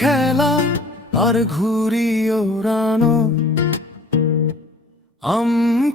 খেলা আর ঘুড়ি ওড়ানো, আম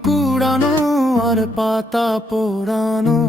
কুড়ানো আর পাতা পোড়ানো,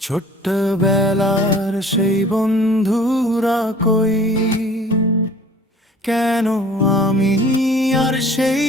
ছোট্টবেলার সেই বন্ধুরা কই, কেন আমি আর সেই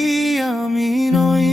আমি নই।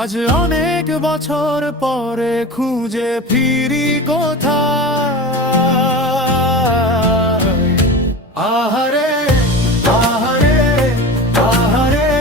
আজ অনেক বছর পরে খুঁজে ফিরি কোথায়। আহারে আহারে আহারে,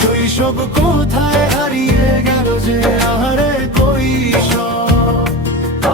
শৈশব কোথায় হারিয়ে গেল যে, আহারে কৈশোর।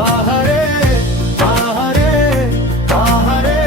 আহারে আহারে আহারে,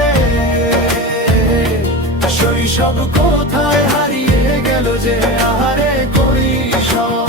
শৈশব কোথায় হারিয়ে গেল যে, আহারে কৈশোর।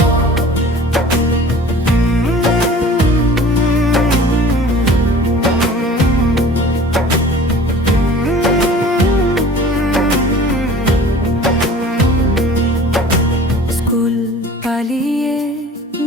স্কুল পালিয়ে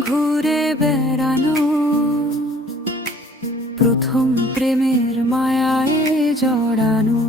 ঘুরে বেড়ানো, প্রথম প্রেমের মায়ায় জড়ানো,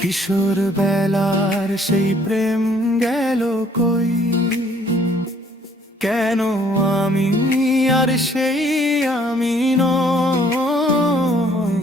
কিশোর বেলার সেই প্রেম গেল কই, কেন আমি আর সেই আমি নই।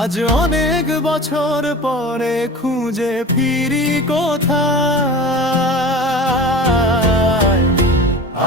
আজ অনেক বছর পরে খুঁজে ফিরি কোথায়।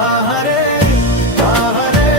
আহারে আহারে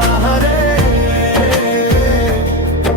আহারে,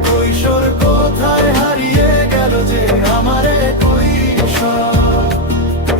কৈশোর কোথায় হারিয়ে গেল যে, আমারে কৈশোর।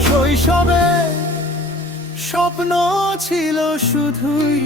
শৈশবে স্বপ্ন ছিল শুধুই,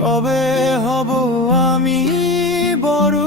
কবে হব আমি বড়।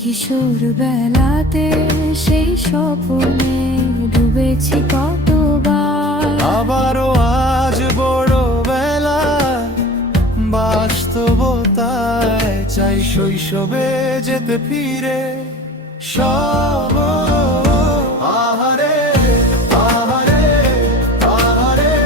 কিশোর বেলাতে সেই স্বপ্নে ডুবেছি কতবার, আবারও আজ বড় বেলা বাস্তবতায় চাই শৈশবে যেতে ফিরে সব। আহারে আহারে আহারে,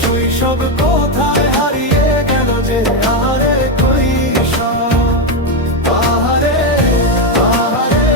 শৈশব কোথায় হারিয়ে গেল যে, আহারে কৈশোর। আহারে আহারে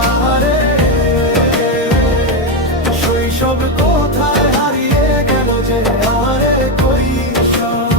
আহারে, শৈশব কোথায় হারিয়ে গেল যে, আহারে কৈশোর।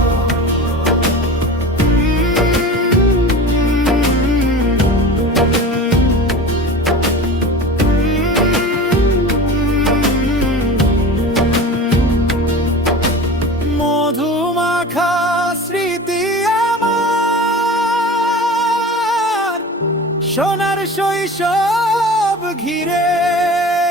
মধুমাখা স্মৃতি আমার, সোনার শৈশব ঘিরে